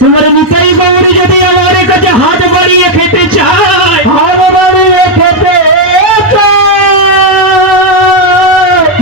তোমার নিতাই গৌরী যদি আমার কাছে হাত বাড়িয়ে খেতে চায়, হাত বাড়িয়ে খেতে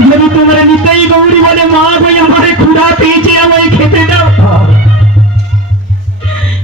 যদি তোমার নিতাই গৌরী বলে মা গো আমার ক্ষুধা পেয়েছে আমায় খেতে দাও,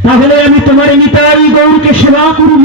তাহলে আমি তোমার নিতাই গৌরীকে সেবা করব।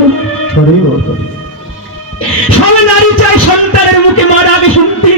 সব নারী চাই সন্তানের মুখে মা ডাকে শুনতে।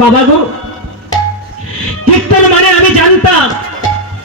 বাবা গো, কীর্তন মানে আমি জানতাম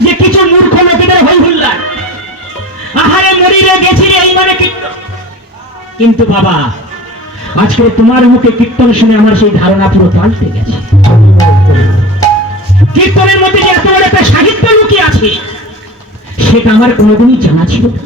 যে কিছু মূর্খ লোকেদের হই হুল্লা, আহারে মরিলে গেছিলে এই মানে কীর্তন। কিন্তু বাবা, আজকে তোমার মুখে কীর্তন শুনে আমার সেই ধারণা পুরো পাল্টে গেছে। কীর্তনের মধ্যে যে এত বড় একটা সাহিত্য লুকিয়ে আছে সেটা আমার কোনোদিনই জানা ছিল না।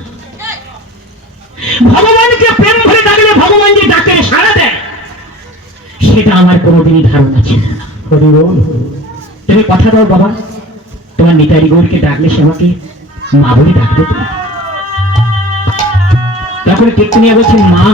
ভগবানকে প্রেম ভরে ডাকলে ভগবান যে ডাকে সাড়া দেয় সেটা আমার কোনোদিনই ধারণা ছিল না। তুমি কথা দাও বাবা, তোমার নিতাই গৌরীকে ডাকলে সে আমাকে মা বলে ডাকবে। তুমি তখন কীর্তনিয়া বলছেন, মা,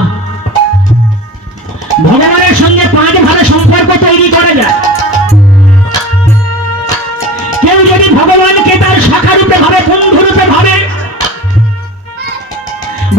ভগবানের সঙ্গে 5 ভালো সম্পর্ক তৈরি করা যায়। কেউ যদি ভগবানকে তার শাখা রূপে ভাবে, বন্ধু রূপে ভাবে,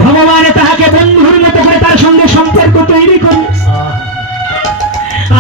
ভগবান তাহাকে বন্ধুর মতো করে তার সঙ্গে সম্পর্ক তৈরি করে।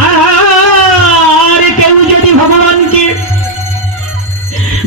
আর কেউ যদি ভগবানকে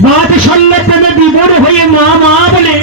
বাদ সঙ্গে প্রেমে বিভোর হয়ে মা মা বলে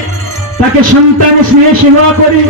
তাকে সন্তান স্নেহে সেবা করে,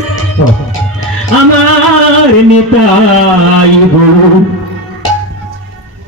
আমার নিতাই গৌর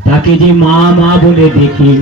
তাকে যে মা মা বলে দেখে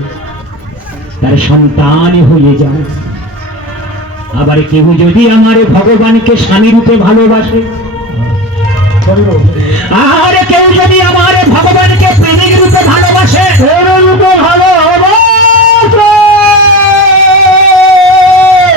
তার সন্তান হয়ে যায়। আবার কেউ যদি আমার ভগবানকে স্বামী রূপে ভালোবাসে, আর কেউ যদি আমার ভগবানকে প্রেমিক রূপে ভালোবাসে,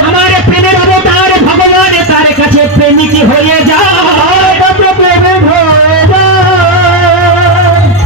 আমার প্রেমের অবতার ভগবান তার কাছে প্রেমিক হয়ে যায়।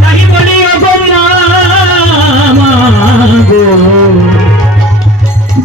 তাই বলি ওগো মা গো,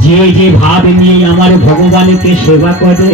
যে যে ভাব নিয়ে আমার ভগবানকে সেবা করে,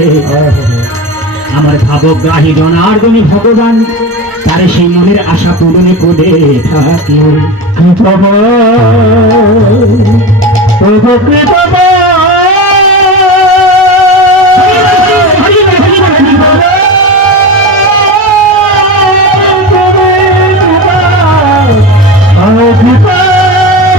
আমার ভাবগ্রাহী জনার্দনী ভগবান তার সেই মনের আশা পূরণে করে থাকে।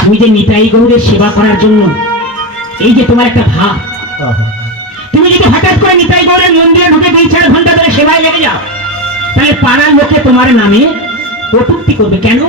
তুমি যে নিতাই গৌরের সেবা করার জন্য এই যে তোমার একটা ভাব, তুমি যদি হঠাৎ করে নিতাই গৌরের মন্দিরে ঢুকে 2-4 ঘন্টা ধরে সেবায় লেগে যাও, তাহলে পাড়ার লোকে তোমার নামে কটূক্তি করবে। কেন?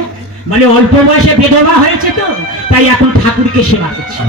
মানে অল্প বয়সে বিধবা হয়েছে তো, তাই এখন ঠাকুরকে সেবা করছে।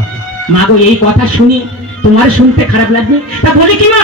মা গো, এই কথা শুনে তোমার শুনতে খারাপ লাগবে? তা বলি কি মা,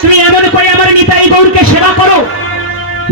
তুমি এমন করে আমার নিতাই গৌরকে সেবা করো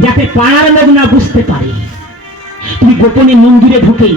যাতে পাড়ার লোক না বুঝতে পারে। তুমি গোপনে মন্দিরে ঢুকে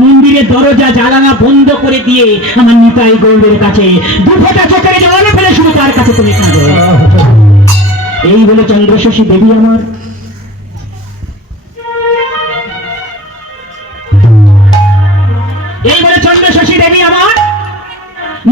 মন্দিরের দরজা জানালা বন্ধ করে দিয়ে আমার নিতাই গৌরের কাছে 2 ফোঁটা চোখের জল ফেলে শুধু তার কাছে তুমি কাঁদো। এই বলে চন্দ্রশশী দেবী আমার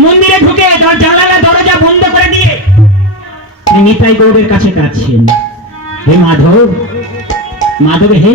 মন্দিরে ঢুকে জানালা দরজা বন্ধ করে দিয়ে নিতাই গৌরের কাছে কাঁদছেন। হে মাধব, মাধব হে,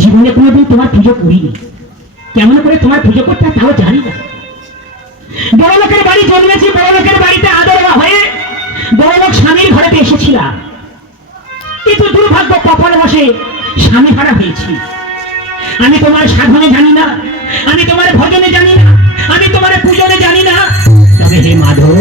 জীবনে কোনোদিন তোমার পুজো করিনি, কেমন করে তোমার পুজো করতে তাও জানি না। বড় লোকের বাড়ি জন্মেছি, বড় লোকের বাড়িতে আদর হয়ে বড় লোক স্বামীর ঘরেতে এসেছিলাম, কিন্তু দুর্ভাগ্য কপাল বসে স্বামী হারা হয়েছি। আমি তোমার সাধনে জানি না, আমি তোমার ভজনে জানি না, আমি তোমার পূজনে জানি না। তবে হে মাধব,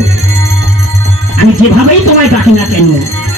আমি যেভাবেই তোমায় ডাকি না কেন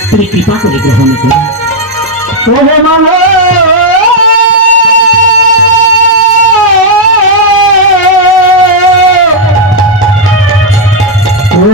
তুমি কৃপা করে গ্রহণ করো।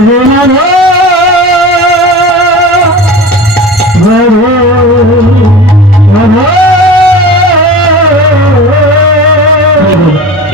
হে মাধব,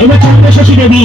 এবার চন্দ্রশশী দেবী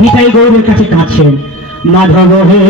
নিতাই গৌরের কাছে কাঁদছেন। মাধব হে,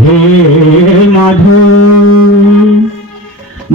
হে মাধব,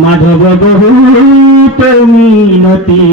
মাধব বহুত মিনতি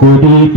করিত,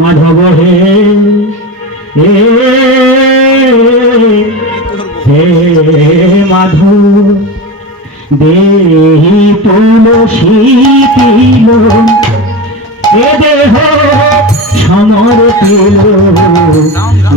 মাধব হে হে মাধব দেহি তুলসী তিল এ দেহ সমর্পিল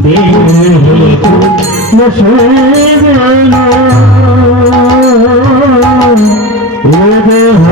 দেহি তুলসী এ দেহ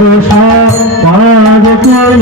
সমর্পিল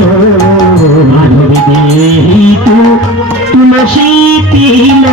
মাধব দেহি তুলসী তিল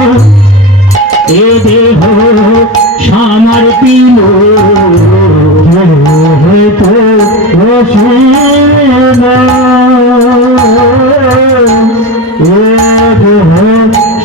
এ দেহ সমর্পিল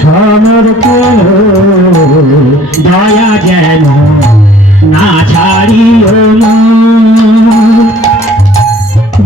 সমর্পিল দয়া যেন না ছাড়িও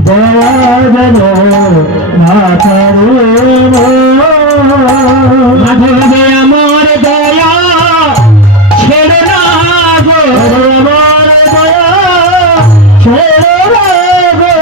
দয়া যেন না ছাড়িও মাধবে আমার দয়া ছেড়ে না গো আমার দয়া ছেড়ে না গো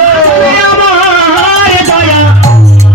আমার দয়া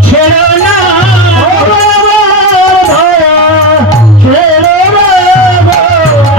ছেড়ে না আমার দয়া ছেড়ে না গো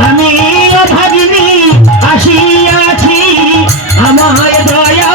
আমি অভাগিনী আসিয়াছি আমার দয়া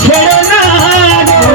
ছেড়ে না গো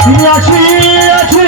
আমি আসিয়াছি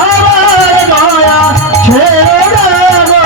আমার দয়া ছেড়ে না গো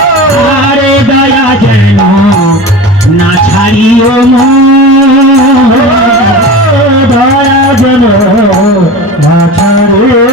আরে দয়া যেন না ছাড়িও দয়া যেন না ছাড়িও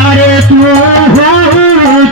আরে তুই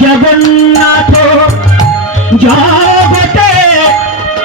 জগন্নাথ জগতে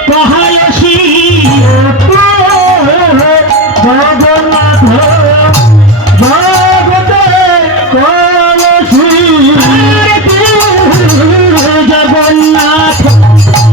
কহায়সী জগন্নাথ জগতে কহায়সী আরে তুই জগন্নাথ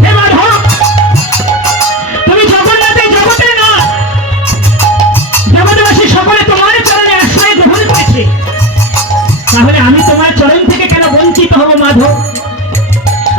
হে মাধব তুমি জগন্নাথের জগতে না জগৎবাসী সকলে তোমার চরণে আশ্রয় গ্রহণ করেছে তাহলে আমি তোমার চরণ থেকে কেন বঞ্চিত হব মাধব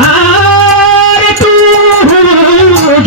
আরে তুই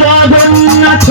জগন্নাথ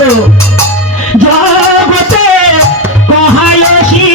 জগতে কহায়সী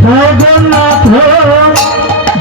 জগন্নাথ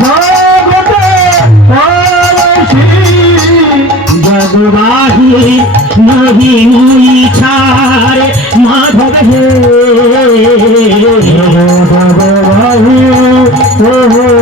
জগতে কহায়সী জগবাহী নহি মুই ছাড় মাধব হে জগবাহী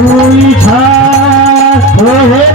মুই ছাড়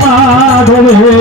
মাধব হে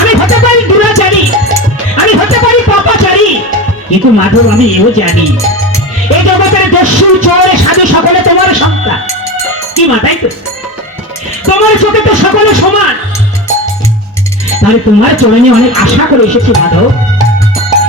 আমি হতে পারি দুরাচারী আমি হতে পারি পাপাচারী কিন্তু মাধব আমি এও জানি এই জগতের দস্যু চোর সাধু সকলে তোমার সন্তান কি মাথায় তো তোমার চোখে তো সকলে সমান তাহলে তোমার চরণে অনেক আশা করে এসেছি মাধব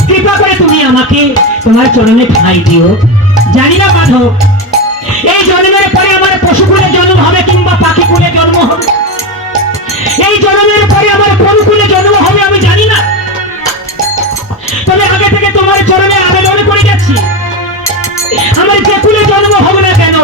কৃপা করে তুমি আমাকে তোমার চরণে ঠাঁই দিও জানি না মাধব এই জন্মের পরে আমার পশু কুলে জন্ম হবে কিংবা পাখি কুলে জন্ম হবে এই জন্মের পরে আমার কোন কুলে জন্ম হবে আমি জানি না তবে আগে থেকে তোমার চরণে আবেদন করে যাচ্ছি আমার যে কুলে জন্ম হবে না কেন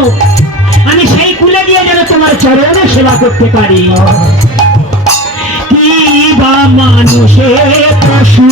আমি সেই কুলে গিয়ে যেন তোমার চরণে সেবা করতে পারি কি বা মানুষের পশু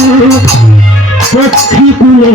পক্ষী কুলে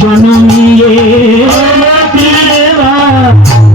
জন্মিয়ে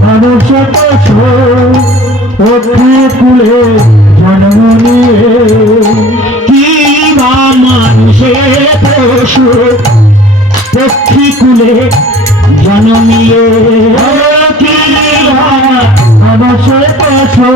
মানুষ পশু পক্ষী কুলে জন্ম নিয়ে কি বা মানুষের পশু পক্ষী কুলে জন্মিয়ে কি বা মানুষের পশু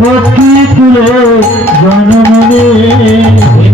পক্ষী কুলে জন্ম নিয়ে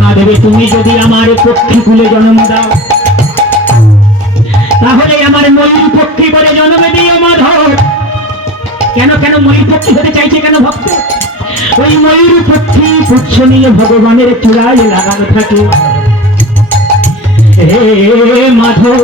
মাধবী তুমি যদি আমার পক্ষী কুলে জন্ম দাও তাহলে আমার ময়ূর পক্ষী করে জন্ম দিও মাধব কেন কেন ময়ূর পক্ষী হতে চাইছে কেন ভক্ত ওই ময়ূর পক্ষী পুচ্ছ নিয়ে ভগবানের চূড়ায় লাগানো থাকে হে মাধব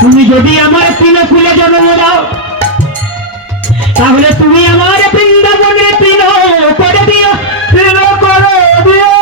তুমি যদি আমার তিল কুলে জন্ম দাও তাহলে তুমি আমার বৃন্দাবনে তিল করে দিও তিল করে দিও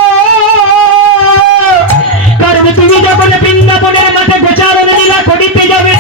কারণ তুমি যখন বৃন্দাবনের মাঠে গোচারণ লীলা করিতে যাবে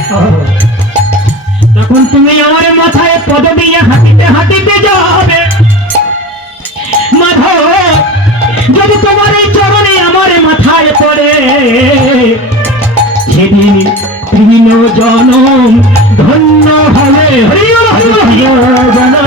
তখন তুমি আমার মাথায় পদ দিয়ে হাঁটিতে হাঁটিতে যাবে মাধব যদি তোমার এই চরণে আমার মাথায় পড়ে সেদিন তৃণ জনম ধন্য হবে, হরি বল, হরি বল, হরি বল।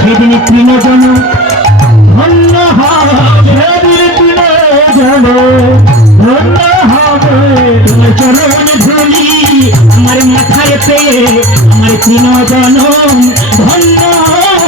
সেদিন তৃণ জনম ধন্য হবে, তোমার চরণ ধুলি আমার মাথায় পেয়ে আমার তৃণ জনম ধন্য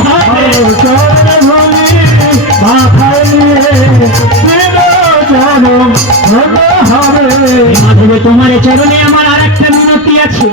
হবে। মাধব তোমার চরণে আমার আর একটা মিনতি আছে,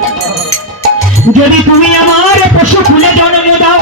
যদি তুমি আমার পশু খুলে জন্ম দাও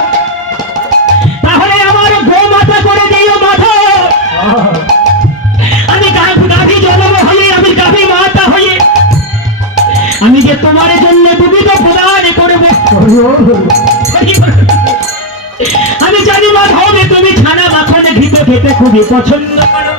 তাহলে আমার গোমাতা করে দিও মাধব। আমি গাভী জন্ম হয়ে, আমি গাভী মাতা হয়ে আমি যে তোমার জন্য দুবিধ প্রদান করবো। আমি জানি মাধব তুমি ছানা মাখন ঘিতে খেতে খুবই পছন্দ করো,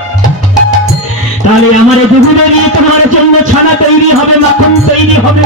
তাহলে আমার দুবিধ নিয়ে তোমার জন্য ছানা তৈরি হবে, মাখন তৈরি হবে।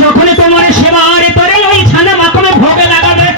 যখন তোমার সেবার তরে ওই ছানা মাখনে ভোগে লাগাবে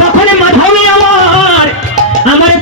তখন মাধবী আমার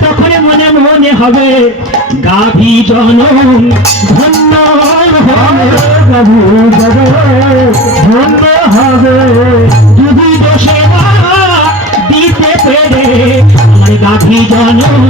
তখন মনে মনে হবে গাভী জনম ধন্য হবে, গাভী ধন্য হবে। যদি সেবা দিতে পেরে আমার গাভী জনম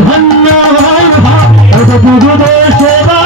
ধন্য হবে, সেবা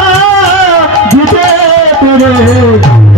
দিতে পেরে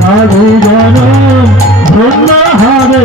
গাভী জনম ধন্য হবে।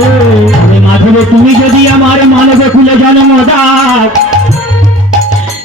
মাধবে তুমি যদি আমার মানবে কুলে জন্ম দাও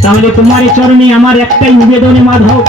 তাহলে তোমার চরণে আমার একটাই নিবেদনে মাধব,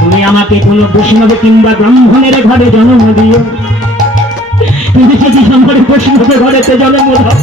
তুমি আমাকে কোনো বৈষ্ণব কিংবা ব্রাহ্মণের ঘরে জন্ম দিও। তুমি যদি আমার বৈষ্ণব ঘরেতে জন্ম দাও,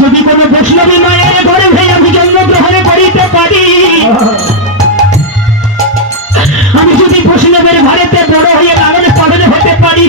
যদি কোনো বৈষ্ণবী মায়ের ঘরে হয়ে আমি জন্মগ্রহণ করিতে পারি, আমি যদি বৈষ্ণবের ঘরেতে বড় হয়ে লালন পালন হতে পারি,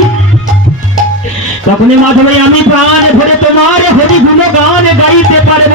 তখন মাধবে আমি প্রাণ ভরে তোমার হরি গুণ গান গাইতে পারব।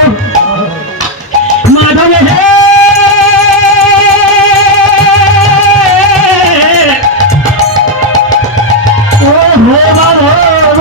মাধবে হে ও হে মাধব,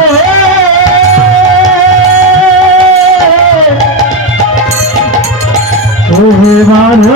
ও হে মাধব,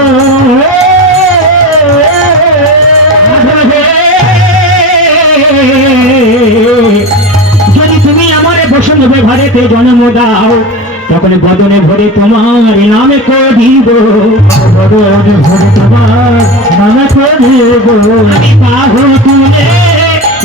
যদি তুমি আমার বৈষ্ণবে ঘরেতে জন্ম দাও তখন বদনে ভরে তোমার নামে করিব, বদনে ভরে তোমার নামে করিব। আমি বাহু তুলে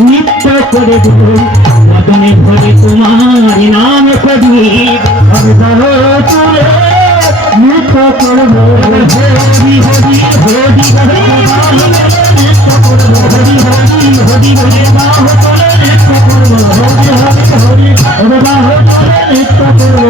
নৃত্য করে দেব, বদনে ভরে তোমার নাম করিব। আমি বাহু তুলে নৃত্য করব, হরি হরি হরি হরি হরি হরি হরি হরি বাহু তুলে নৃত্য করব, হরি হরি হরি হরি বাহু তুলে নৃত্য করব।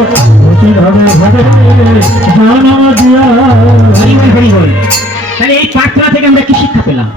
তাহলে এই প্রার্থনা থেকে আমরা কি শিক্ষা পেলাম?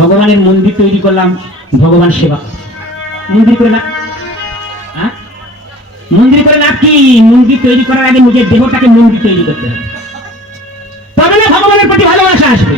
ভগবানের মন্দির তৈরি করলাম, ভগবান সেবা। মন্দির করে লাভ, মন্দির করে লাভ কি? মন্দির তৈরি করার আগে নিজের দেহটাকে মন্দির তৈরি করতে হবে, তবে না ভগবানের প্রতি ভালোবাসা আসবে।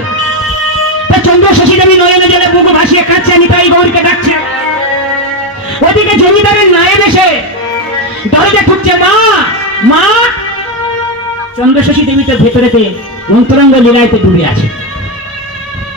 চন্দ্র শশী দেবী নয়নে জলে বুক ভাসিয়ে কাঁদছে, আমি তাই গৌরীকে ডাকছে। ওদিকে জমিদারের নায়েব এসে দরজা ঠুকছে, মা মা। চন্দ্রশশী দেবী তো ভেতরেতে অন্তরঙ্গ লীলায়তে ডুবে আছে।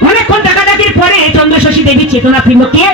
অনেকক্ষণ ডাকাডাকির পরে চন্দ্রশশী দেবী চেতনা ফিরল। কে?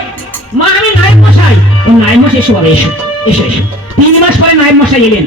মা, আমি নায়েব মশাই। ও নায়েব মশাই, এসো বাবা, এসো এসো এসো। 3 মাস পরে নায়েব মশাই এলেন।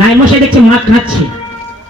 নায়েব মশাই দেখছে মা কাঁদছে।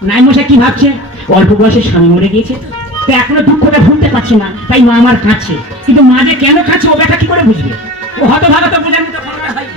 নায়েব মশাই কি ভাবছে? অল্প বয়সে স্বামী মরে গিয়েছে, তো এখনো দুঃখটা ভুলতে পারছি না, তাই মা আমার কাঁদছে। কিন্তু মা যে কেন কাঁদছে ও ব্যাটা কি করে বুঝবে? ও হতভাগা তো বোঝার মতো ক্ষমতা হয়নি।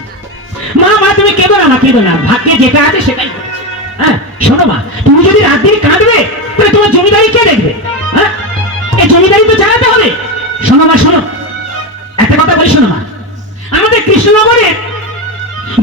মা মা তুমি কেঁদো না, মা কেঁদো না, ভাগ্যে যেটা আছে সেটাই হয়েছে। হ্যাঁ শোনো মা, তুমি যদি রাত দিন কাঁদবে তাহলে তোমার জমিদারি কে দেখবে? হ্যাঁ, এই জমিদারি তো চালাতে হবে। শোনো মা, শোনো, একটা কথা বলি শোনো মা, আমাদের কৃষ্ণনগরে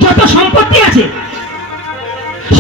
যত সম্পত্তি আছে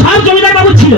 সব জমিদার বাবু ছিল,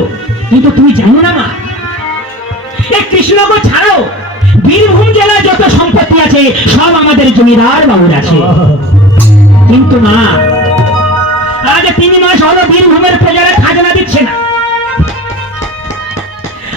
কিন্তু তুমি জানো না মা, এই কৃষ্ণনগর ছাড়াও বীরভূম জেলায় যত সম্পত্তি আছে সব আমাদের জমিদার বাবুর আছে। কিন্তু মা, আজ 3 মাস হলো বীরভূমের প্রজারা খাজনা দিচ্ছে না।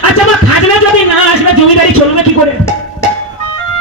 আচ্ছা মা, খাজনা যদি না আসলে জমিদারি চলবে কি করে?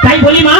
তাই বলি মা,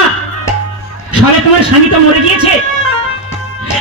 সবে তোমার স্বামী তো মরে গিয়েছে,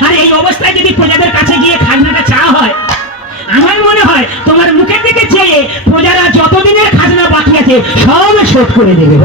আর এই অবস্থায় যদি প্রজাদের কাছে গিয়ে খাজনাটা চাওয়া হয়, আমার মনে হয় তোমার মুখের দিকে চেয়ে প্রজারা যতদিনের খাজনা আছে সব শোধ করে দেবে।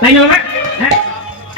তাই না বাবা? হ্যাঁ,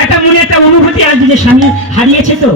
একটা মনে একটা অনুভূতি আছে যে স্বামী হারিয়েছে। তো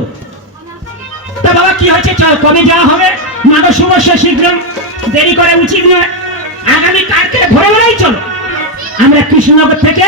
বাবা কি হচ্ছে, চল কবে যাওয়া হবে? মাগো শুভস্য শীঘ্র, দেরি করে উচিত নয়। আগামী কালকে ভোরবেলায় চলো আমরা কৃষ্ণনগর থেকে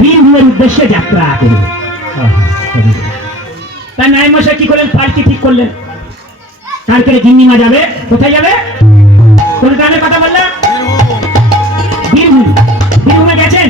বীরভূমের উদ্দেশ্যে যাত্রা করি। তাই নাই মশাই কি করলেন, পার্টি ঠিক করলেন। কালকে গিন্নিমা যাবে, কোথায় যাবে? কোন গ্রামের কথা বললাম? বীরভূম। বীরভূমে গেছেন?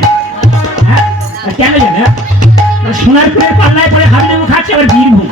হ্যাঁ, কেন যাবে? সোনারপুরের পাল্লায় পরে হাবিলেবু খাচ্ছে, আবার বীরভূম।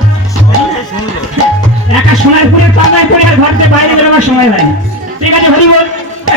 একা সোনারপুরের পাল্লায় পরে আর ঘরতে বাইরে বেরোবার সময় হয় না। ঠিক আছে, হরি বল।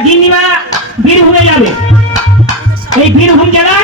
গিন্নিমা বীরভূমে যাবে। এই বীরভূম জেলা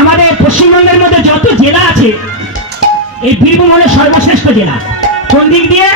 আমাদের পশ্চিমবঙ্গের মধ্যে যত জেলা আছে, এই বীরভূম হলো সর্বশ্রেষ্ঠ জেলা। কোন দিক দিয়ে?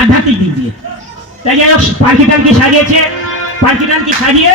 আধ্যাত্মিক দিক দিয়ে। তাই যাই হোক, পার্কি টার্কি সাজিয়েছে, পার্কি টার্কি সাজিয়ে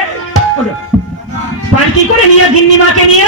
পার্কি করে নিয়ে গিন্নিমাকে নিয়ে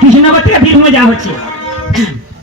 কৃষ্ণনগর থেকে বীরভূমে যাওয়া হচ্ছে।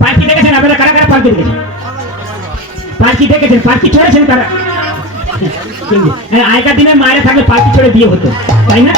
পার্কি দেখেছেন আপনারা? কারা কারা পার্কি দেখেছেন? পার্কি দেখেছেন? পার্কি চড়েছেন কারা? আগেকার দিনে মায়েরা থাকলে পার্কি চড়ে বিয়ে হতো, তাই না?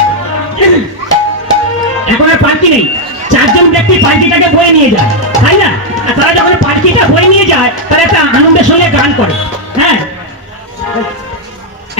এখন আর পার্কি নেই। চারজন ব্যক্তি পার্কিটাকে বয়ে নিয়ে যায়, তাই না? আর তারা যখন পার্কিটা বয়ে নিয়ে যায়, তারা একটা আনন্দের সঙ্গে গান করে। হ্যাঁ,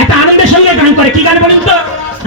একটা আনন্দের সঙ্গে গান করে। কি গান বলুন তো?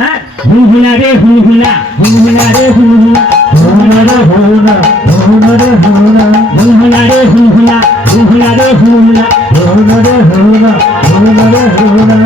হ্যাঁ, হুনহুনা রে হুনহুনা, হুনহুনা রে হুনহুনা, হুনহুনা রে হুনহুনা, হুনহুনা রে হুনহুনা, হুনহুনা রে হুনহুনা, হুনহুনা রে হুনহুনা, হুনহুনা রে হুনহুনা, হুনহুনা রে হুনহুনা।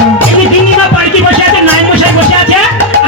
এই গিন্নিমা পার্কি বসে আছে, নাইন মশাই বসে আছে,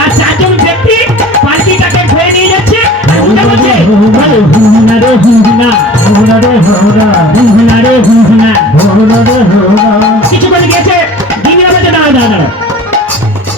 আর চারজন ব্যক্তি পার্কিটাকে বয়ে নিয়ে যাচ্ছে। আর উঠে বলছে হুনহুনা রে হুনহুনা, হুনহুনা রে হুনহুনা, হুনহুনা রে হুনহুনা, হুনহুনা রে হুনহুনা। কিছু বলে গিয়েছে। গিন্নিমা বলছে দাঁড়াও দাঁড়াও দাঁড়াও,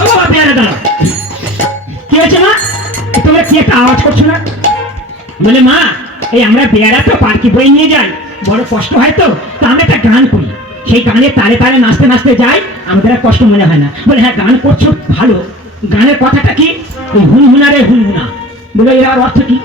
ও বাবা পেয়ারা দাঁড়াও। কি হয়েছে মা, তোমরা কি একটা আওয়াজ করছো না? বলে মা, এই আমরা পেয়ারা তো পার্কি বয়ে নিয়ে যাই, বড় কষ্ট হয়, তো আমরা একটা গান করি। সেই গানে তালে তালে নাচতে নাচতে যাই, আমাদের আর কষ্ট মনে হয় না। বলে হ্যাঁ, গান করছো ভালো, গানের কথাটা কি? ওই হুনহুনা রে হুনহুনা। বলে এর অর্থ কি?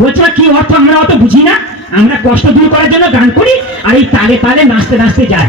বলছে কি অর্থ আমরা অত বুঝি না, আমরা কষ্ট দূর করার জন্য গান করি, আর এই তালে তালে নাচতে নাচতে যাই।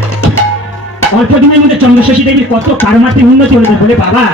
অল্প দিনের মধ্যে চন্দ্রশেষী দেবীর কত পারমার্থিক উন্নতি হলো। বলে বাবা,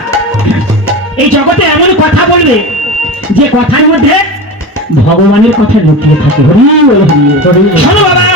এই জগতে এমন কথা বলবে যে কথার মধ্যে ভগবানের কথা লুকিয়ে থাকে। শোনো বাবা,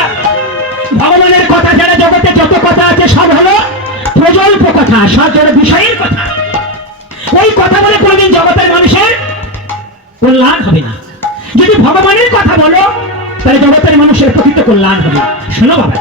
ভগবানের কথা যারা জগতে যত কথা আছে সব হলো প্রজল্প কথা, সজল বিষয়ের কথা। ওই কথা বলে কোনদিন জগতের মানুষের কল্যাণ হবে না। যদি ভগবানের কথা বলো, তাহলে জগতের মানুষের প্রকৃত কল্যাণ হবে। শোনো বাবা,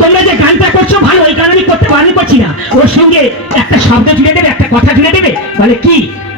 তোমরা যে গানটা করছো ভালো, ওই গান আমি করতে বারণ করছি না, ওর সঙ্গে একটা শব্দ জুড়ে দেবে, একটা কথা জুড়ে দেবে। বলে কি?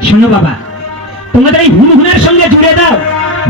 শোনো বাবা, তোমাদের এই হুনহুনার সঙ্গে জুড়ে দাও।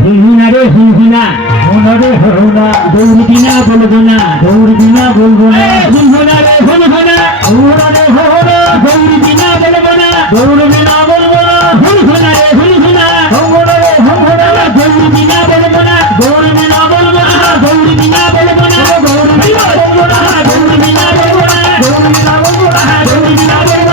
হুনহুনা রে হুনহুনা, হুনহুনা রে হুনহুনা, দৌড়বি না বলবো না, দৌড়বি না বলবো না। হুনহুনা রে হুনহুনা, হুনহুনা রে হুনহুনা, দৌড়বি না বলবো না, দৌড়বি না বলবো না। হুনহুনা রে হুনহুনা, হুনহুনা রে হুনহুনা, দৌড়বি না বলবো না, দৌড়বি না বলবো না, দৌড়বি না বলবো না, দৌড়বি না বলবো না, দৌড়বি না বলবো না, দৌড়বি না বলবো না, দৌড়বি না বলবো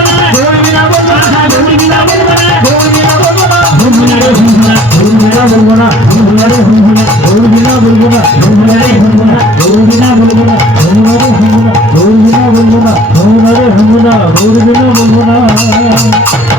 না, দৌড়বি না বলবো না, দৌড়বি না বলবো না, দৌড়বি না বলবো না। হুনহুনা রে হুনহুনা, হুনহুনা বলবো না, হুনহুনা রে হুনহুনা, দৌড়বি না বলবো না, হুনহুনা রে হুনহুনা, দৌড়বি না বলবো না, হুনহুনা রে হুনহুনা, দৌড়বি না বলবো না, হুনহুনা রে হুনহুনা, দৌড়বি না বলবো না।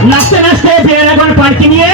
নাচতে নাচতে এখন পার্কি নিয়ে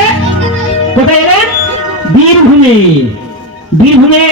কোথায় এলেন? বীরভূমে। বীরভূমে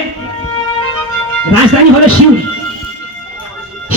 রাজধানী হলো সিউড়ি।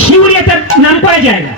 সিউড়ি একটা নাম করা জায়গা।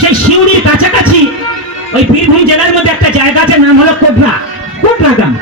সেই সিউড়ির কাছাকাছি ওই বীরভূম জেলার মধ্যে একটা জায়গা আছে, নাম হলো কোটরা, কোটরা গ্রাম।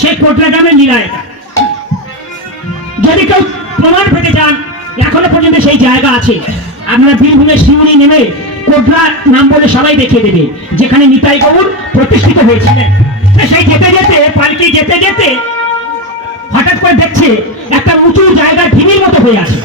সেই কোটরা গ্রামের লীলা এটা। যদি কেউ প্রমাণ পেতে চান, এখনো পর্যন্ত সেই জায়গা আছে। আপনারা বীরভূমের সিউড়ি নেমে কোটরা নাম বলে সবাই দেখিয়ে দেবে, যেখানে নিতাই গৌর প্রতিষ্ঠিত হয়েছিলেন। সেই যেতে যেতে পালকি যেতে যেতে হঠাৎ করে দেখছে একটা উঁচু জায়গা ঢিমির মতো হয়ে আছে।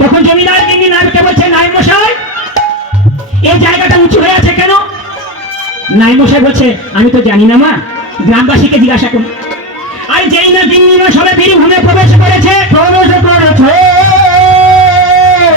তখন জমিদার গিন্নি নামকে বলছে, নাই মশাই, এই জায়গাটা উঁচু হয়ে আছে কেন? নাই মশাই বলছে, আমি তো জানি না মা, গ্রামবাসীকে জিজ্ঞাসা করুন। আর যেই না গিন্নিমা সবে বীরভূমে প্রবেশ করেছে,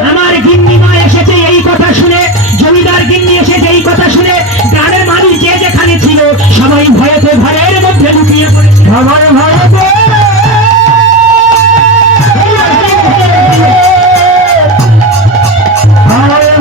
আমার গিন্নিমা এসেছে এই কথা শুনে, জমিদার গিন্নি এসেছে এই কথা শুনে, গ্রামের মানুষ যে যেখানে ছিল সবাই ভয়েতে ঘরের মধ্যে লুকিয়ে পড়েছে। সবাই ভয়েতে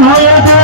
ভয়েতে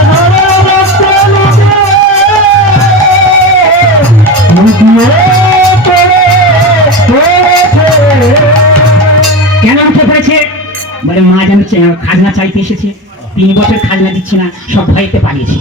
খাজনা চাইতে এসেছে, 3 বছর খাজনা দিচ্ছে না, সব ভয়েতে পালিয়েছে।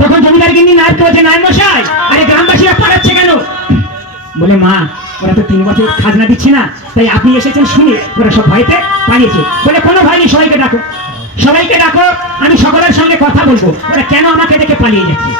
তখন জমিদার গিন্নি নায়ক বলছে, নায়ক মশাই, আরে গ্রামবাসীরা পালাচ্ছে কেন? বলে, মা, ওরা তো 3 বছর খাজনা দিচ্ছে না, তাই আপনি এসেছেন শুনে ওরা সব ভয়েতে পালিয়েছে। বলে, কোনো ভয় নেই, সবাইকে ডাকো, সবাইকে ডাকো, আমি সকলের সঙ্গে কথা বলবো, ওরা কেন আমাকে দেখে পালিয়ে যাচ্ছে।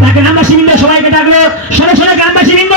তা গ্রামবাসী বৃন্দ সবাইকে ডাকলো, শোনো শোনো গ্রামবাসী বৃন্দ,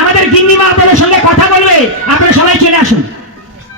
আমাদের গিন্নি মা আপনাদের সঙ্গে কথা বলবে, আপনারা সবাই চলে আসুন।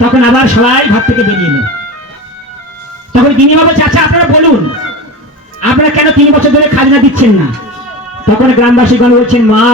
তখন আবার সবাই ঘর থেকে বেরিয়ে এলো। তখন গিন্নি মা বলছে, আচ্ছা আপনারা বলুন, আপনারা কেন 3 বছর ধরে খাজনা দিচ্ছেন না? তখন গ্রামবাসীগণ বলছেন, মা,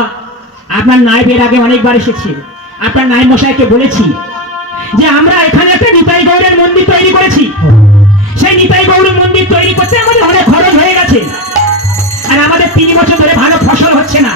আপনার নায়েবের আগে অনেকবার এসেছে, আপনার নায়েব মশাইকে বলেছি যে আমরা এখানে একটা নিতাই গৌড়ের মন্দির তৈরি করেছি, সেই নিতাই গৌড়ের মন্দির তৈরি করতে আমাদের অনেক খরচ হয়ে গেছে, আর আমাদের 3 বছর ধরে ভালো ফসল হচ্ছে না,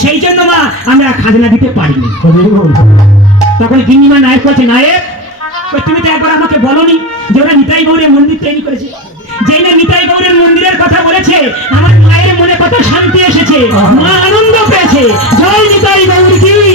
সেই জন্য মা আমরা খাজনা দিতে পারিনি। তখন গিন্নিমা নায়েব বলছে, নায়েব, তুমি তো একবার আমাকে বলনি যে ওরা নিতাই গৌড়ের মন্দির তৈরি করেছে? যে না নিতাই গৌড়ের মন্দিরের কথা বলেছে, আমার মায়ের মনে কত শান্তি এসেছে, মা আনন্দ পেয়েছে। জয় নিতাই গৌর কি জয়।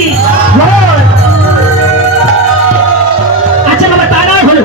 আচ্ছা বাবা, তারা হলো,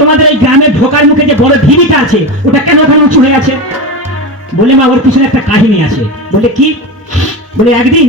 তোমাদের এই গ্রামে ঢোকার মুখে যে বড় ঢিবিটা আছে, ওটা কেন ওখানে উঁচু হয়ে আছে? বলে, মা, ওর পিছনে একটা কাহিনী আছে। বলে, কি? বলে, একদিন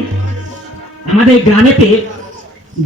আমাদের গ্রামেতে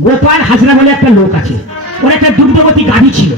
গোপাল হাজরা বলে একটা লোক আছে, ওর একটা দুগ্ধবতী গাভী ছিল।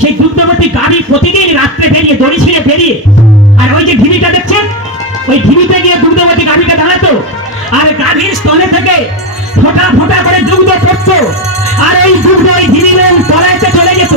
সেই দুগ্ধবতী গাভী প্রতিদিন রাত্রে বেরিয়ে, দড়ি ছিঁড়ে বেরিয়ে, আর ওই যে ঢিবিটা দেখছেন, ওই ঢিবিতে গিয়ে দুগ্ধবতী গাভীকে দাঁড়াতো, আর গাভীর স্তনে থেকে ফোঁটা ফোঁটা করে দুগ্ধ পড়তো, আর ওই দুগ্ধ ওই ঢিবির তলাইতে চলে যেত।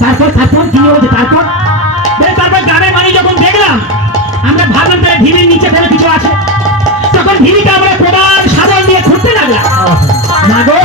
তারপর তারপর কি হয়েছে? তারপর গ্রামের মানুষ যখন দেখলাম, আমরা ভাবলাম তাহলে ঢিবির নিচে কোনো কিছু আছে, তখন ঢিবিটা আমরা প্রধান সাবল দিয়ে খুঁড়তে লাগলাম। না গো,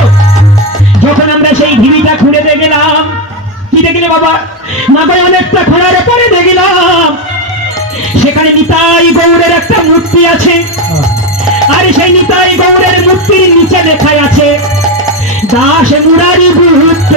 যখন আমরা সেই ঢিবিটা খুঁড়ে দেখলাম, কি দেখলে বাবা? না গো, অনেকটা খোঁড়ার পরে দেখলাম সেখানে নিতাই গৌড়ের একটা মূর্তি আছে, আর সেই নিতাই গৌড়ের মূর্তির নিচে লেখা আছে, দাস মুরারি ভূত,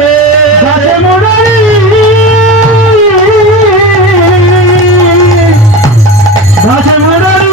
দাস মুরারি, দাস মুরারি।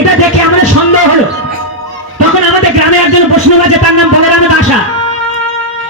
এটা দেখে আমাদের সন্দেহ হলো। তখন আমাদের গ্রামে একজন বৈষ্ণব আছে, তার নাম বলরাম দাসা।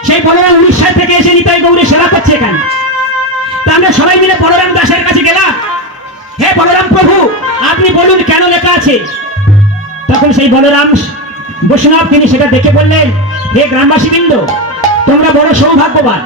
সেই বলরাম উড়িষ্যা থেকে এসে নিতাই গৌড়ে সেবা করছে এখানে। তা আমরা সবাই মিলে বলরাম দাসের কাছে গেলাম, হে বলরাম প্রভু, আপনি বলুন কেন লেখা আছে? তখন সেই বলরাম বৈষ্ণব তিনি সেটা দেখে বললেন, হে গ্রামবাসী বৃন্দ, তোমরা বড় সৌভাগ্যবান,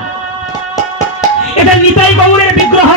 এটা নিতাই গৌড়ের বিগ্রহ,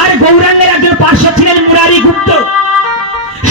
আর গৌরাঙ্গের একজন পার্শ্ব ছিলেন মুরারি গুপ্ত।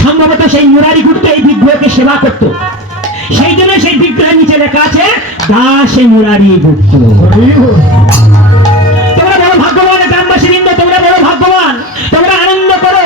সম্ভবত সেই মুরারি গুপ্ত এই বিগ্রহকে সেবা করত, সেই জন্য সেই বিগ্রহের নিচে লেখা আছে দাস মুরারি গুপ্ত। তোমরা বড় ভাগ্যবান গ্রামবাসী বৃন্দ, তোমরা বড় ভাগ্যবান, তোমরা আনন্দ করো,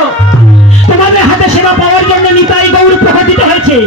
তোমাদের হাতে সেবা পাওয়ার জন্য নিতাই গৌড় প্রকটিত হয়েছে।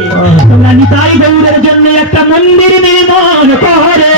তোমরা নিতাই গৌড়ের জন্য একটা মন্দির নির্মাণ করে,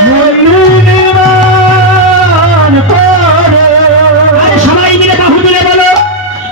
আর সবাই মিলে বাহু মিলে বলো,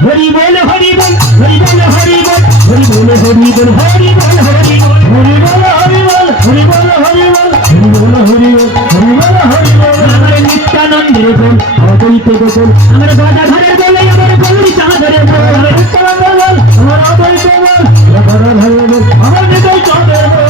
হরি বল হরি বল, হরি বল হরি বল, হরি বল হরি বল, হরি বল হরি বল, হরি বল হরি বল, হরি বল হরি বল, হরি বল হরি বল, হরি বল হরি বল। আমার নিত্যানন্দের বল, অদ্বৈত বল, আমার গদাধরের বল, আমার গৌরী চাঁদের বল, আমার নিত্যানন্দের বল, আমার অদ্বৈত বল, আমার গদাধরের বল, আমার নিতাই চাঁদের বল।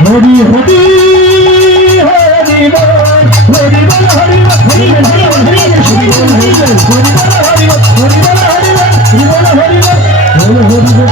হরি হরি হরি বল, হরি বল হরি বল, হরি বল হরি বল, হরি বল হরি বল, হরি বল হরি বল, হরি বল হরি বল, হরি বল হরি বল,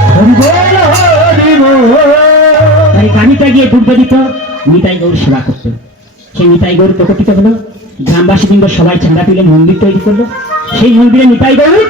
হরি বল হরি বল। এই গানিটা গিয়ে দুর্গ দিত, নিতাই গৌর সেবা করত। সেই নিতাই গৌর প্রকটিত হলো, গ্রামবাসী বৃন্দ সবাই চাঁদা তুলে মন্দির তৈরি করলো, সেই মন্দিরে নিতাই গৌর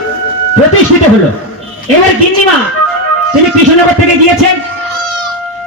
প্রতিষ্ঠিত হলো। এবার গিন্নিমা তিনি কৃষ্ণনগর থেকে গিয়েছেন,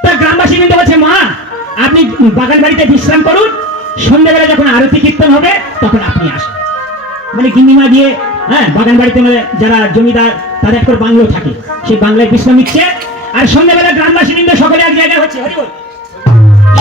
তা গ্রামবাসী বৃন্দ বলছে, মা, আপনি বাগান বাড়িতে বিশ্রাম করুন, সন্ধ্যাবেলা যখন আরতি কীর্তন হবে তখন আপনি আসেন। মানে গিন্নিমা দিয়ে বাগান বাড়িতে যারা জমিদার তাদের একটা বাংলো থাকে, সেই বাংলায় বিশ্রাম নিচ্ছে, আর সন্ধ্যাবেলা গ্রামবাসী বৃন্দ সকলে এক জায়গায় হচ্ছে,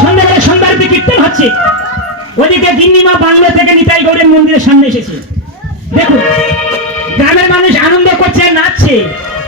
সন্ধ্যাবেলা সন্ধ্যা আরতি কীর্তন হচ্ছে। ওদিকে গিন্নিমা বাংলা থেকে নিতাই গৌড়ের মন্দিরের সামনে এসেছে। দেখুন, গ্রামের মানুষ আনন্দ করছে, নাচছে,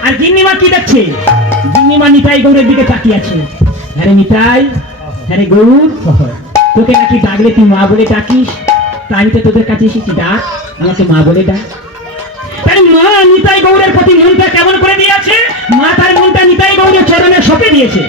আর গিন্নিমা কি দেখছে? গিন্নিমা নিতাই গৌরের দিকে তাকিয়ে আছে। আরে নিতাই, আরে গৌর, তোকে নাকি ডাকলে তুই মা বলে ডাকিস, তাই আমি তো তোদের কাছে এসেছি, ডাক আমাকে মা বলে ডাক। তাই মা নিতাই গৌরের প্রতি মনটা কেমন করে দিয়েছে? মা তার মনটা নিতাই গৌরের চরণে সঁপে দিয়েছে।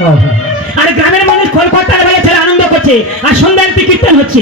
আর গ্রামের মানুষ কলকাতার বাইরে ছেড়ে আনন্দ করছে, আর সন্ধ্যার কীর্তন হচ্ছে।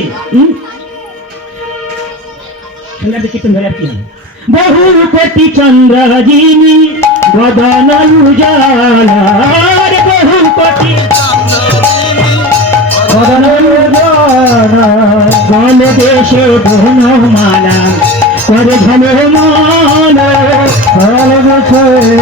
সন্ধ্যার কীর্তন ধরে আর কি হবে? বহু কোটি চন্দ্রজিনী বদন উজালা, বহু কোটি বদন উজালা, বলে দেশে বনমালা করে ঝলমালা,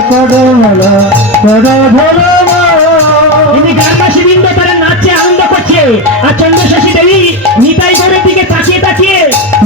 কদমালা করে ঝলমালা। গ্রামবাসী বৃন্দ তারা নাচে আনন্দ করছে, আর চন্দ্রশাসী দেবী নিতাই গৌরের দিকে তাকিয়ে তাকিয়ে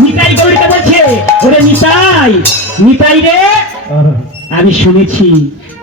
নিতাই গৌরীকে বলছে, ওরে নিতাই, নিতাই রে, আমি শুনেছি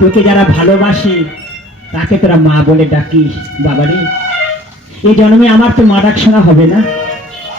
তোকে যারা ভালোবাসে তাকে তোরা মা বলে ডাকিস। বাবা রে, এই জন্মে আমার তো মা ডাক শোনা হবে না।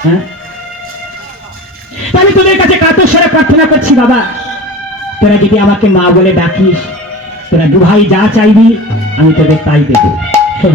হ্যাঁ, আমি তোদের কাছে কাতর স্বরে প্রার্থনা করছি বাবা, তোরা যদি আমাকে মা বলে ডাকিস, তোরা দু ভাই যা চাইবি আমি তোদের তাই দেবো।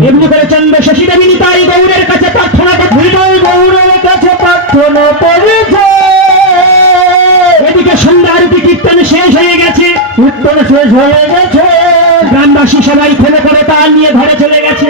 এমনি করে চন্দ্র শশী দেবী নিতাই গৌরের কাছে প্রার্থনা গৌরের কাছে প্রার্থনা করেছে। এদিকে সন্ধ্যা আরতি কীর্তন শেষ হয়ে গেছে, কীর্তন শেষ হয়ে গেছে, গ্রামবাসী সবাই ফেলে করে তাল নিয়ে ঘরে চলে গেছে।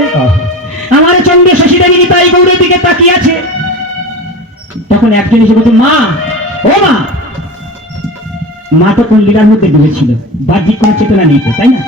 আমার চন্দ্র শশী দেবী নিতাই গৌরের দিকে তাকিয়ে আছে। তখন একজন এসে বলছে, মা, ও মা। মা তো কোন লীলার মধ্যে ডুবেছিল, বাহ্যিক কোনো চেতনা নেই তো, তাই না?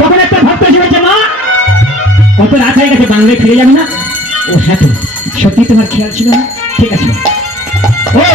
তখন একটা ভক্ত এসে বলছে, মা, কত রাত হয়ে গেছে, বাংলায় ফিরে যাবে না? ও হ্যাঁ, তো সত্যি তোমার খেয়াল ছিল না? ঠিক আছে। ও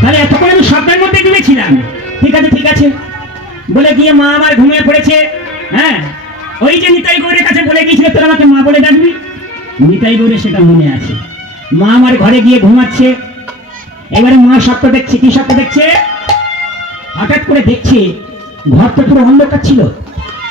তাহলে এতক্ষণ আমি স্বপ্নের মধ্যে ডুবেছিলাম। ঠিক আছে ঠিক আছে বলে গিয়ে মা আমার ঘুমিয়ে পড়েছে। হ্যাঁ, ওই যে নিতাই গৌরের কাছে বলে গিয়েছিল তোর আমাকে মা বলে ডাকবি, নিতাই গৌরের সেটা মনে আছে। মা আমার ঘরে গিয়ে ঘুমাচ্ছে। এবারে মা স্বপ্ন দেখছে। কি স্বপ্ন দেখছে? হঠাৎ করে দেখছে ঘর তো পুরো অন্ধকার ছিল,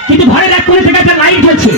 কিন্তু ঘরের এক কোণে থেকে একটা লাইট জ্বলছে।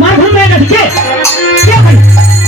মা ঘুম হয়ে গেছে। কে কে ওখানে?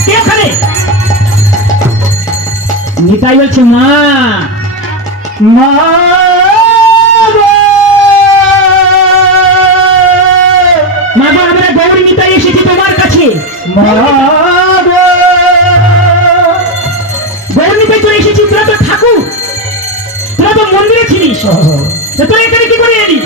কে ওখানে? নিতাই বলছে, মা, মা, মা গো, আমরা গৌরী নিতাই এসেছি তোমার কাছে। গৌরী নিতাই চলে এসেছি, তোরা তো ঠাকুর, তোরা তো মন্দিরে ছিলিস, তোরা এখানে কি করে এলি?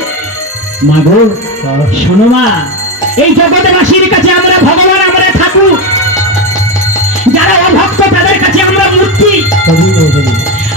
মা গো, শোনো মা, এই জগৎবাসীর কাছে আমরা ভগবান, আমরা ঠাকুর, যারা অভক্ত তাদের কাছে আমরা মূর্তি,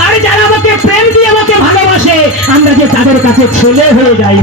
আর যারা আমাকে প্রেম দিয়ে আমাকে ভালোবাসে আমরা যে তাদের কাছে ছেলে হয়ে যাই।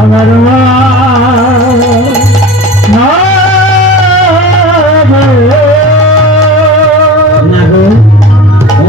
আমার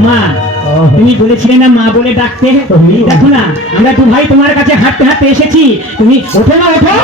মা, তুমি বলেছিলে না মা বলে ডাকতে? দেখো না, আমরা দু ভাই তোমার কাছে হাঁটতে হাঁটতে এসেছি, তুমি ওঠো না, ওঠো।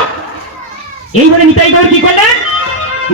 এই বলে নিতাই গৌর কি করলেন?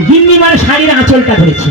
গিন্নিমার শাড়ির আঁচলটা ধরেছে।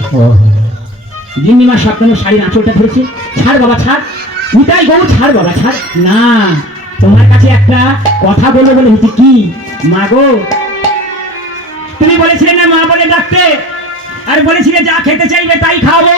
গিন্নিমা স্বপ্ন শাড়ির আঁচলটা ধরেছে। ছাড় বাবা, ছাড়। নিতাই গৌর, ছাড় বাবা, ছাড়। না, তোমার কাছে একটা কথা বলে বলে হচ্ছে। কি? মা গো, তুমি বলেছিলে না মা বলে ডাকতে, আর বলেছিলে যা খেতে চাইবে তাই খাবো।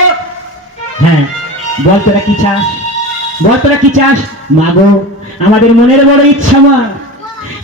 হ্যাঁ, বল তোরা কি চাস, বল তোরা কি চাস? মা গো, আমাদের মনের বড় ইচ্ছা মা,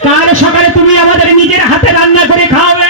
কাল সকালে তুমি আমাদের নিজের হাতে রান্না করে খাওয়াবে,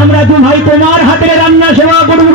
আমরা দু ভাই তোমার হাতের রান্না সেবা করব।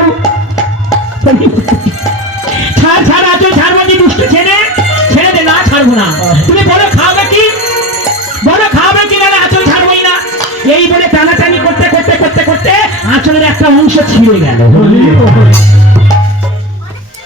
ছাড় ছাড়, আছো ছাড়, বলছি দুষ্টু ছেলে, ছেড়ে দে। না, ছাড়বো না। তুমি বলো খাবে কি, বলো খাবে কি? না, আঁচল ছাড়বোই না। এই বলে টানাটানি করতে করতে করতে করতে আঁচলের একটা অংশ ছিঁড়ে গেল।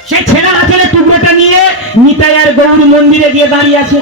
সেই ছেঁড়া আঁচলের টুকরোটা নিয়ে নিতাই আর গৌর মন্দিরে গিয়ে দাঁড়িয়ে আছে।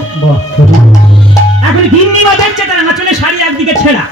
এখন গিন্নিমা দেখছে তার আঁচলের শাড়ি একদিকে ছেঁড়া।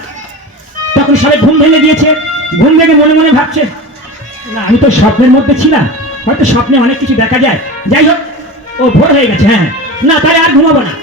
তখন সবাই ঘুম ভেঙে দিয়েছে। ঘুম ভেঙে মনে মনে ভাবছে, না আমি তো স্বপ্নের মধ্যে ছিলাম, হয়তো স্বপ্নে অনেক কিছু দেখা যায়। যাই হোক, ও ভোর হয়ে গেছে। হ্যাঁ, না তাই আর ঘুমাবো না।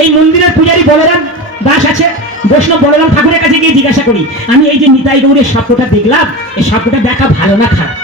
এই মন্দিরের পূজারী বলরাম দাস আছে, বৈষ্ণব বলরাম ঠাকুরের কাছে গিয়ে জিজ্ঞাসা করি, আমি এই যে নিতাই গৌরের স্বপ্নটা দেখলাম, এই স্বপ্নটা দেখা ভালো না খারাপ?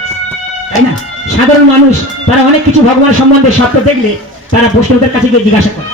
তাই না, সাধারণ মানুষ তারা অনেক কিছু ভগবান সম্বন্ধে স্বপ্ন দেখলে তারা বৈষ্ণবদের কাছে গিয়ে জিজ্ঞাসা করে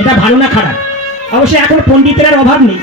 এটা ভালো না খারাপ। অবশ্যই এখন পণ্ডিতের আর অভাব নেই,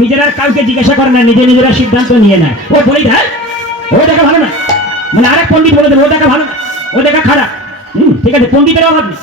নিজেরা কাউকে জিজ্ঞাসা করে না, নিজেরা সিদ্ধান্ত নিয়ে নেয়। ও বলি দেয় ও দেখা ভালো না, মানে আরেক পণ্ডিত বলে দেবে ও দেখা ভালো না, ও দেখা খারাপ। ঠিক আছে, পণ্ডিতের অভাব নেই,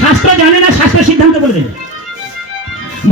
শাস্ত্র জানে না, শাস্ত্র সিদ্ধান্ত করে দেবে।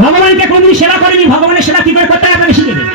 ভগবানকে কোনদিন সেবা করেনি, ভগবানের সেবা কি করে করতে হয় আপনাকে শিখে দেবে।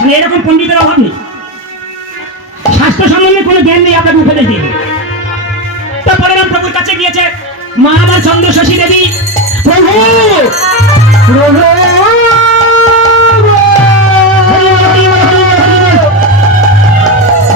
মানে এরকম পণ্ডিতের অভাব নেই, শাস্ত্র সম্বন্ধে কোনো জ্ঞান নেই, আপনাকে উপদেশ দিয়ে দেবে। তো বলরাম প্রভুর কাছে গিয়েছে, মা আমার চন্দ্রশশী দেবী, প্রভু প্রভু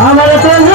আমার প্রভু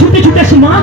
ছুটে ছুটে আসি। মা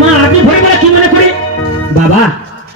মা আপনি ভোরবেলা কি মনে করে? বাবা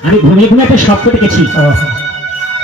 আমি ঘুমিয়ে ঘুমিয়ে একটা স্বপ্ন দেখেছি।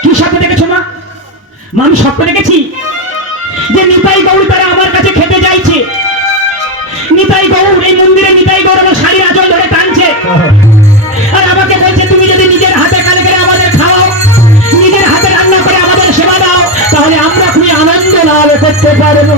কি স্বপ্ন দেখেছো মা? মা আমি স্বপ্ন দেখেছি যে নিতাই গৌর তারা আমার কাছে খেতে যাইছে। নিতাই গৌর এই মন্দিরে নিতাই গৌর আমার শাড়ির আঁচল ধরে টানছে আর আমাকে বলছে তুমি যদি নিজের হাতে কালে করে আমাদের খাওয়াও, নিজের হাতে রান্না করে আমাদের সেবা দাও, তাহলে আমরা খুবই আনন্দ লাভ করতে পারবো।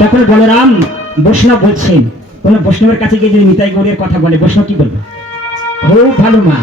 তখন বলরাম বৈষ্ণব বলছেন, কোন বৈষ্ণবের কাছে গিয়ে যদি নিতাই গৌরের কথা বলে বৈষ্ণব কি বলবে? খুব ভালো মা,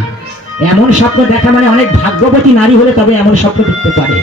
এমন স্বপ্ন দেখা মানে অনেক ভাগ্যবতী নারী হলে তবে এমন স্বপ্ন দেখতে পারে।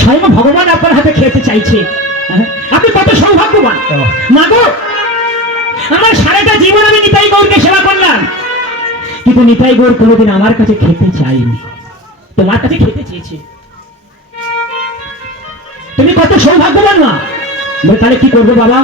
স্বয়ং ভগবান আপনার হাতে খেতে চাইছে, আপনি কত সৌভাগ্যবান। মা গো, আমার সারাটা জীবন আমি নিতাই গৌরকে সেবা করলাম, কিন্তু নিতাই গৌর কোনোদিন আমার কাছে খেতে চাইনি, তোমার কাছে খেতে চেয়েছে। তুমি কত সৌভাগ্যবান মা। তাহলে কি করবো বাবা?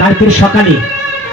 কালকের সকালে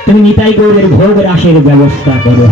তুমি নিতাই গৌরের ভোগ রাসের ব্যবস্থা করো।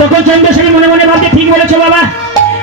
তখন চন্দ্রশেখর মনে মনে ভাবতে, ঠিক বলেছো বাবা,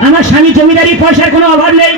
আমার স্বামী জমিদারি পয়সার কোনো অভাব নেই,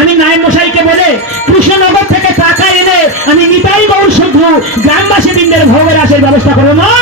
আমি নারায়ণ মশাইকে বলে কৃষ্ণনগর থেকে টাকা এনে আমি নিতাই গৌর শুদ্ধ গ্রামবাসী বৃন্দের ভোগ রাসের ব্যবস্থা করবো। মা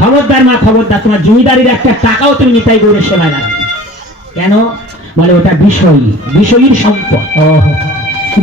খবরদার মা, খবরদার, তোমার জমিদারির একটা টাকাও তুমি নিতাই গৌরের সেবায় রাখবে। কেন? বলে ওটা বিষয়ী, বিষয়ীর সম্পদ।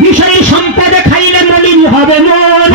বিষয়ী সম্পদে খাইলে মলিন হবে মন,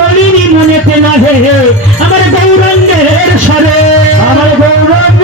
মলিনী মনেতে নহে আমার গৌরাঙ্গের স্বরে, আমার গৌরাঙ্গ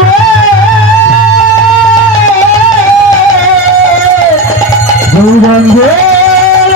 গৌরাঙ্গের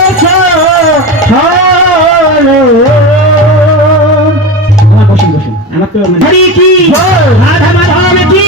বসুন বসুন, আমার তো কি রাধা মাধব কি।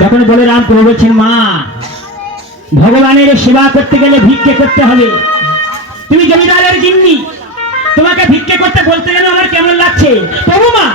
তখন বলরাম প্রভু বলছেন, মা ভগবানের সেবা করতে গেলে ভিক্ষে করতে হবে। তুমি জমিদারের গিন্নি, তোমাকে ভিক্ষে করতে বলতে যেন আমার কেমন লাগছে। প্রভু মা,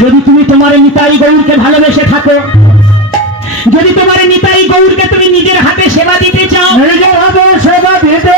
যদি তুমি তোমার নিতাই গৌরকে ভালোবেসে থাকো, যদি তোমার নিতাই গৌরকে তুমি নিজের হাতে সেবা দিতে চাও, সেবা দিতে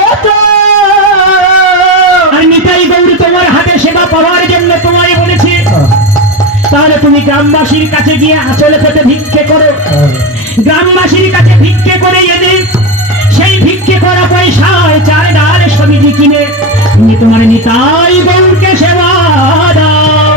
আর নিতাই গৌর তোমার হাতে সেবা পাওয়ার জন্য তোমায় বলেছে, তাহলে তুমি গ্রামবাসীর কাছে গিয়ে আঁচলে পেতে ভিক্ষে করো। গ্রামবাসীর কাছে ভিক্ষে করে এনে সেই ভিক্ষে করা পয়সায় চাল ডাল সবজি কিনে তুমি তোমার নিতাই গৌরকে সেবা দাও।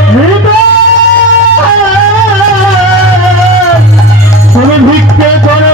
তুমি ভিক্ষে করে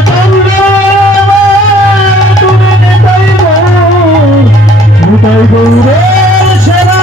নিতাই গৌরের সেবা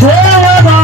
সেবা।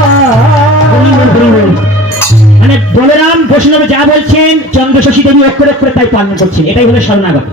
মানে বলরাম বৈষ্ণব যা বলছেন চন্দ্রশশী দেবী অক্ষরে অক্ষরে তাই পালন করছেন। এটাই হলো শরণাগত।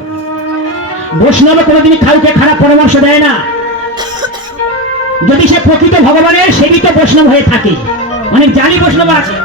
বৈষ্ণব কোনোদিন কাউকে খারাপ পরামর্শ দেয় না, যদি সে প্রকৃত ভগবানের সেবিত বৈষ্ণব হয়ে থাকে। অনেক জানি বৈষ্ণব আছে,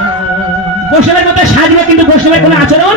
বৈষ্ণবের মতো সাজবে কিন্তু বৈষ্ণবের কোনো আচরণ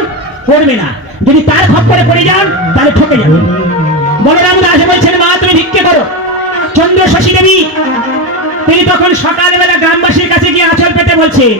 করবে না। যদি তার খপ্পরে পড়ে যান তাহলে ঠকে যাবে। বলরাম দাস বলছেন, মা তুমি ভিক্ষে করো। চন্দ্রশশী দেবী তিনি তখন সকালবেলা গ্রামবাসীর কাছে গিয়ে আঁচল পেতে বলছেন,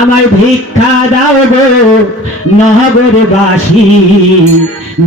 আমায় ভিক্ষা দাও গো নগরবাসী,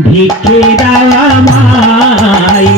ভিক্ষে দাও আমায়,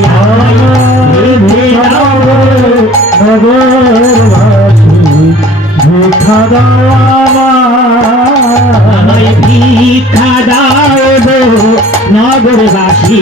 ভিক্ষে দাও গো নগরবাসী, ভিক্ষা দাও আমায়, ভিক্ষা দাও গো নগরবাসী,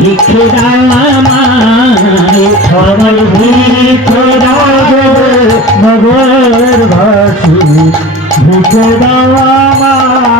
ভিক্ষে দাও আমায়, আমায় ভিক্ষে দাও গো নগরবাসী, ভিক্ষে দাও আমায়,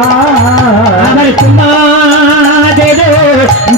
তোমাদের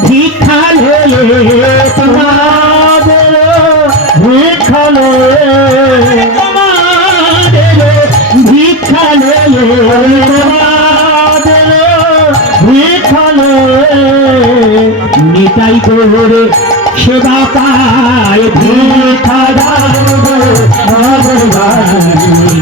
ভিক্ষা লয়ে তোমাদের নিতাই গৌরে সেবা পায় ভিক্ষা দাও গো ভগবানী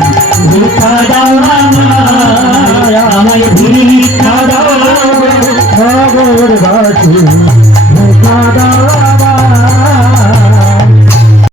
ভিক্ষা দাও আমায় ভিক্ষা দাও ভগবানী